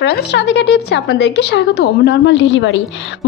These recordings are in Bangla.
ফ্রেন্ডস, রাধিকা টিপসে আপনাদেরকে স্বাগত। নর্মাল ডেলিভারি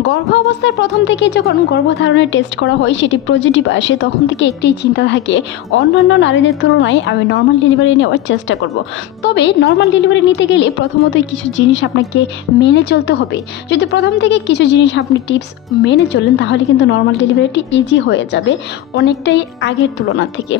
গর্ভ অবস্থার প্রথম থেকে যখন গর্ভধারণের টেস্ট করা হয় সেটি পজিটিভ আসে, তখন থেকে একটি চিন্তা থাকে অন্যান্য নারীদের তুলনায় আমি নর্মাল ডেলিভারি নেওয়ার চেষ্টা করব। তবে নর্মাল ডেলিভারি নিতে গেলে প্রথমতই কিছু জিনিস আপনাকে মেনে চলতে হবে। যদি প্রথম থেকে কিছু জিনিস আপনি টিপস মেনে চলেন তাহলে কিন্তু নর্মাল ডেলিভারিটি ইজি হয়ে যাবে অনেকটাই আগের তুলনা থেকে।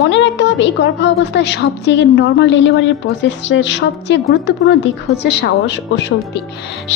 মনে রাখতে হবে গর্ভ অবস্থায় সবচেয়ে নর্মাল ডেলিভারির প্রসেসের সবচেয়ে গুরুত্বপূর্ণ দিক হচ্ছে সাহস ও শক্তি।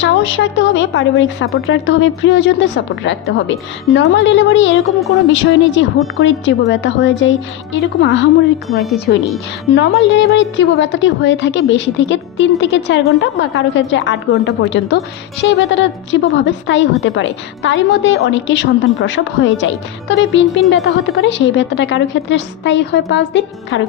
সাহস রাখতে হবে, পারিবারিক সাপোর্ট রাখতে হবে, প্রিয়জনদের সাপোর্ট রাখতে হবে। নর্মাল ডেলিভারি এরকম কোনো বিষয় নেই যে হুট করে তীব্র ব্যথা হয়ে যায়, এরকম আহামরিক কোনো কিছুই নেই। নর্মাল ডেলিভারির তীব্র ব্যথাটি হয়ে থাকে বেশি থেকে 3 থেকে 4 ঘন্টা বা কারো ক্ষেত্রে 8 ঘন্টা পর্যন্ত। সেই ব্যথাটা তীব্রভাবে স্থায়ী হতে পারে, তারই মধ্যে অনেকে সন্তান প্রসব হয়ে যায়। তবে পিন ব্যথা হতে পারে, সেই ব্যথাটা কারো ক্ষেত্রে স্থায়ী হয় 5 দিন, কারো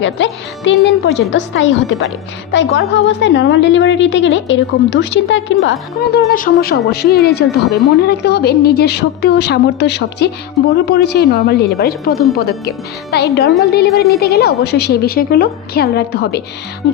ক্ষেত্রে 3 দিন পর্যন্ত স্থায়ী হতে পারে। তাই গর্ভ অবস্থায় নর্মাল ডেলিভারি নিতে গেলে এরকম দুশ্চিন্তা কিংবা কোনো ধরনের সমস্যা অবশ্যই এড়িয়ে চলতে হবে। মনে রাখতে হবে নিজের শক্তি ও সামর্থ্যের সবচেয়ে বড় পরিচয় নর্মাল ডেলিভারির প্রথম পদক্ষেপ। তাই নর্মাল ডেলিভারি নিতে গেলে অবশ্যই সেই বিষয়গুলো খেয়াল রাখতে হবে।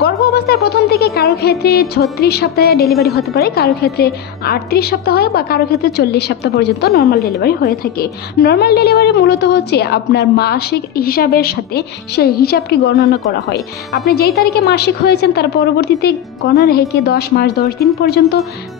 গর্ভ অবস্থার প্রথম থেকে কারো ক্ষেত্রে 36 সপ্তাহে ডেলিভারি হতে পারে, কারো ক্ষেত্রে 38 সপ্তাহ হয় বা কারো ক্ষেত্রে 40 সপ্তাহ পর্যন্ত নর্মাল ডেলিভারি হয়ে থাকে। নর্মাল ডেলিভারি মূলত হচ্ছে আপনার মাসিক হিসাবের সাথে সেই হিসাবটি গণনা করা হয়। আপনি যেই তারিখে মাসিক হয়েছেন তার পরবর্তীতে গণনা রেখে 10 মাস 10 দিন পর্যন্ত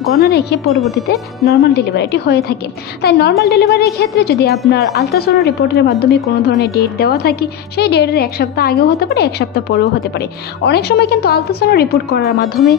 গণনা রেখে পরবর্তীতে নর্মাল ডেলিভারিটি হয়ে থাকে। তাই নর্মাল ডেলিভারির ক্ষেত্রে যদি আপনার আলট্রাসাউন্ড রিপোর্টের মাধ্যমে কোনো ধরনের ডেট দেওয়া থাকে, সেই ডেটের 1 সপ্তাহ আগেও হতে পারে, 1 সপ্তাহ পরেও হতে পারে। অনেক সময় কিন্তু আলট্রাসাউন্ড রিপোর্ট করার মাধ্যমে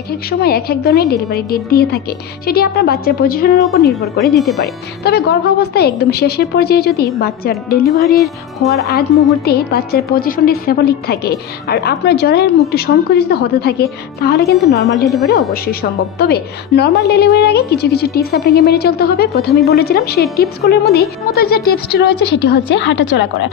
এক এক সময় এক এক ধরনের ডেলিভারি ডেট দিয়ে থাকে, সেটি আপনার বাচ্চার পজিশনের উপর নির্ভর করে দিতে পারে। তবে গর্ভাবস্থায় একদম শেষের পর্যায়ে যদি বাচ্চার ডেলিভারির হওয়ার আগ মুহূর্তে বাচ্চার পজিশনটি স্যাফলিক থাকে আর আপনার জরায়ের মুখটি সংকুচিত হতে থাকে, তাহলে কিন্তু নর্মাল ডেলিভারি অবশ্যই সম্ভব। তবে নর্মাল ডেলিভারির আগে কিছু কিছু টিপস আপনাকে মেনে চলতে হবে। প্রথমেই বলেছিলাম সেই টিপসগুলোর মধ্যে যে টিপসটি রয়েছে সেটি হচ্ছে হাঁটাচলা করা।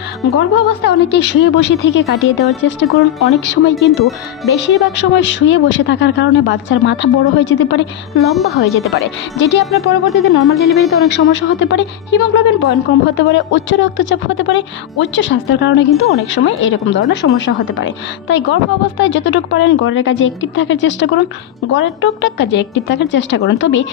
গর্ভাবস্থায় অনেকেই শুয়ে বসে থেকে কাটিয়ে দেওয়ার চেষ্টা করুন। অনেক সময় কিন্তু বেশিরভাগ সময় শুয়ে বসে থাকার কারণে বাচ্চার মাথা বড় হয়ে যেতে পারে, লম্বা হয়ে যেতে পারে, যেটি আপনার পরবর্তীতে নর্মাল ডেলিভারিতে অনেক সমস্যা হতে পারে। হিমোগ্লোবিন পয়েন্ট কম হতে পারে, উচ্চ রক্তচাপ হতে পারে, উচ্চ স্বাস্থ্যের কারণে কিন্তু অনেক সময় এরকম ধরনের সমস্যা হতে পারে। তাই গর্ভ অবস্থায় যতটুকু পারেন ঘরের কাজে অ্যাক্টিভ থাকার চেষ্টা করুন, ঘরের টুকটাক কাজে অ্যাক্টিভ থাকার চেষ্টা করুন। তবে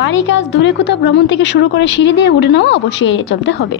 বাড়ি কাজ, দূরে কোথাও ভ্রমণ থেকে শুরু করে সিঁড়ি দিয়ে উঠে নেওয়া অবশ্যই এড়িয়ে চলতে হবে।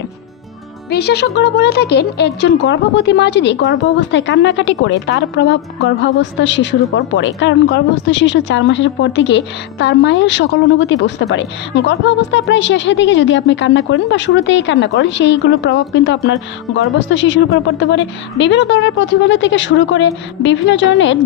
বিশেষজ্ঞরা বলে থাকেন একজন গর্ভবতী মা যদি গর্ভ অবস্থায় কান্নাকাটি করে তার প্রভাব গর্ভাবস্থার শিশুর উপর পড়ে, কারণ গর্ভস্থ শিশু 4 মাসের পর থেকে তার মায়ের সকল অনুভূতি বুঝতে পারে। গর্ভ অবস্থার প্রায় শেষের দিকে যদি আপনি কান্না করেন বা শুরুতেই কান্না করেন, সেইগুলোর প্রভাব কিন্তু আপনার গর্ভস্থ শিশুর উপর পড়তে পারে। বিভিন্ন ধরনের প্রতিবন্ধ থেকে শুরু করে বিভিন্ন ধরনের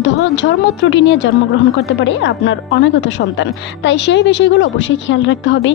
ধর্ম ত্রুটি নিয়ে জন্মগ্রহণ করতে পারে আপনার অনাগত সন্তান। তাই সেই বিষয়গুলো অবশ্যই খেয়াল রাখতে হবে।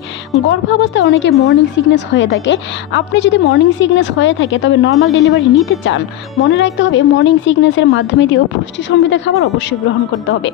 গর্ভ অবস্থায় অনেকে মর্নিং সিকনেস হয়ে থাকে। আপনি যদি মর্নিং সিকনেস হয়ে থাকে তবে নর্মাল ডেলিভারি নিতে চান, মনে রাখতে হবে মর্নিং সিকনেসের মাধ্যমে দিয়েও পুষ্টি সমৃদ্ধ খাবার অবশ্যই গ্রহণ করতে হবে।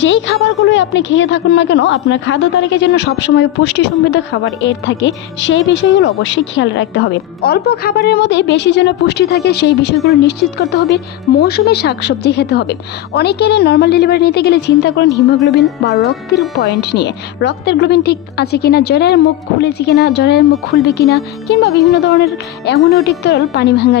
যেই খাবারগুলোই আপনি খেয়ে থাকুন না কেন, আপনার খাদ্য তালিকার জন্য সবসময় পুষ্টি সমৃদ্ধ খাবার এর থাকে, সেই বিষয়গুলো অবশ্যই খেয়াল রাখতে হবে। অল্প খাবারের মধ্যে বেশি যেন পুষ্টি থাকে সেই বিষয়গুলো নিশ্চিত করতে হবে। মৌসুমী শাকসবজি খেতে হবে। অনেকের নর্মাল ডেলিভারি নিতে গেলে চিন্তা করেন হিমোগ্লোবিন বা রক্তের পয়েন্ট নিয়ে, রক্তের গ্লোবিন ঠিক আছে কিনা, জরায়ের মুখ খুলেছে কিনা, জরায়ের মুখ খুলবে কিনা, কিংবা বিভিন্ন ধরনের অ্যামোনিওটিক তরল পানি ভাঙা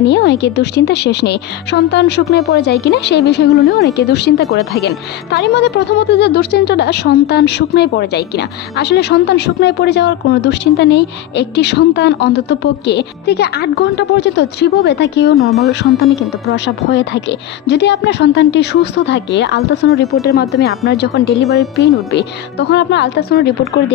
নিয়ে অনেকে দুশ্চিন্তা শেষ নেই। সন্তান শুকনায় পড়ে যায় কিনা সেই বিষয়গুলো নিয়ে অনেকে দুশ্চিন্তা করে থাকেন। তারই মধ্যে প্রথমত যে দুশ্চিন্তাটা সন্তান শুকনায় পড়ে যায় কিনা, আসলে সন্তান শুকনায় পড়ে যাওয়ার কোনো দুশ্চিন্তা নেই। একটি সন্তান অন্তত পক্ষে থেকে 8 ঘন্টা পর্যন্ত তীব্র ব্যথাকেও নর্মাল সন্তানে কিন্তু প্রসব হয়ে থাকে। যদি আপনার সন্তানটি সুস্থ থাকে, আলট্রাসাউন্ড রিপোর্টের মাধ্যমে আপনার যখন ডেলিভারির পেইন উঠবে তখন আপনার আলট্রাসাউন্ড রিপোর্ট করে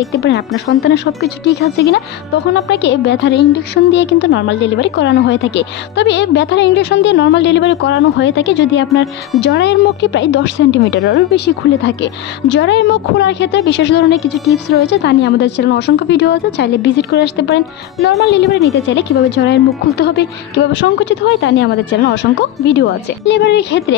দেখতে পারেন আপনার সন্তানের সব কিছু ঠিক আছে কিনা, তখন আপনাকে ব্যথার ইঞ্জেকশন দিয়ে কিন্তু নর্মাল ডেলিভারি করানো হয়ে থাকে। তবে ব্যথার ইঞ্জেকশন দিয়ে নর্মাল ডেলিভারি করানো হয়ে থাকে যদি আপনার জরায়ের মুখটি প্রায় 10 সেন্টিমিটারেরও বেশি খুলে থাকে। জরায়ের মুখ খোলার ক্ষেত্রে বিশেষ ধরনের কিছু টিপস রয়েছে, তা নিয়ে আমাদের চ্যানেলে অসংখ্য ভিডিও আছে, চাইলে ভিজিট করে আসতে পারেন। নর্মাল ডেলিভারি নিতে চাইলে কীভাবে জরায়ের মুখ খুলতে হবে, কীভাবে সংকুচিত হয়, তা নিয়ে আমাদের চ্যানেলে অসংখ্য ভিডিও আছে। ডেলিভারির ক্ষেত্রে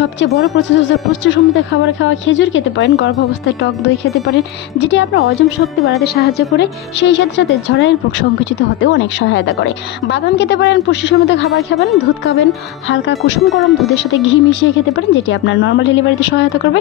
সবচেয়ে বড় প্রসেস হচ্ছে পুষ্টি সমৃদ্ধ খাবার খাওয়া। খেজুর খেতে পারেন, গর্ভাবস্থায় টক দই খেতে পারেন, যেটি আপনার হজম শক্তি বাড়াতে সাহায্য করে, সেই সাথে সাথে জরায়ের মুখ সংকুচিত হতেও অনেক সহায়তা করে। বাদাম খেতে পারেন, পুষ্টিসমৃদ্ধ খাবার খাবেন, দুধ খাবেন, হালকা কুসুম গরম দুধের সাথে ঘি মিশিয়ে খেতে পারেন, যেটি আপনার নর্মাল ডেলিভারিতে সহায়তা করবে।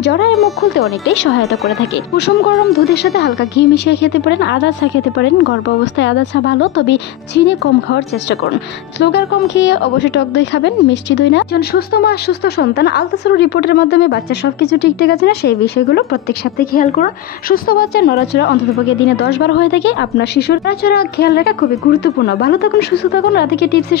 জরায়ু মুখ খুলতে অনেকটাই সহায়তা করে থাকে। কুসুম গরম দুধের সাথে হালকা ঘি মিশিয়ে খেতে পারেন, আদা চা খেতে পারেন। গর্ভ অবস্থায় আদা চা ভালো, তবে চিনি কম খাওয়ার চেষ্টা করুন। সুগার কম খেয়ে অবশ্যই টক দই খাবেন, মিষ্টি দই না। একজন সুস্থ মা সুস্থ সন্তান আলট্রাসাউন্ড রিপোর্টের মাধ্যমে বাচ্চার সবকিছু ঠিকঠাক আছে না সেই বিষয়গুলো প্রত্যেক সপ্তাহে খেয়াল করুন। সুস্থ বাচ্চার নড়াচড়া অন্ততপক্ষে দিনে 10 বার হয়ে থাকে। আপনার শিশুর নড়াচড়া খেয়াল রাখা খুবই গুরুত্বপূর্ণ। ভালো থাকুন, সুস্থ থাকুন, রাধিকা টিপসের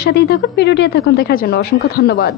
সাথেই থাকুন। ভিডিওটি এতক্ষণ দেখার জন্য অসংখ্য ধন্যবাদ।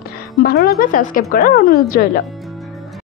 ভালো লাগলে সাবস্ক্রাইব করার অনুরোধ রইল।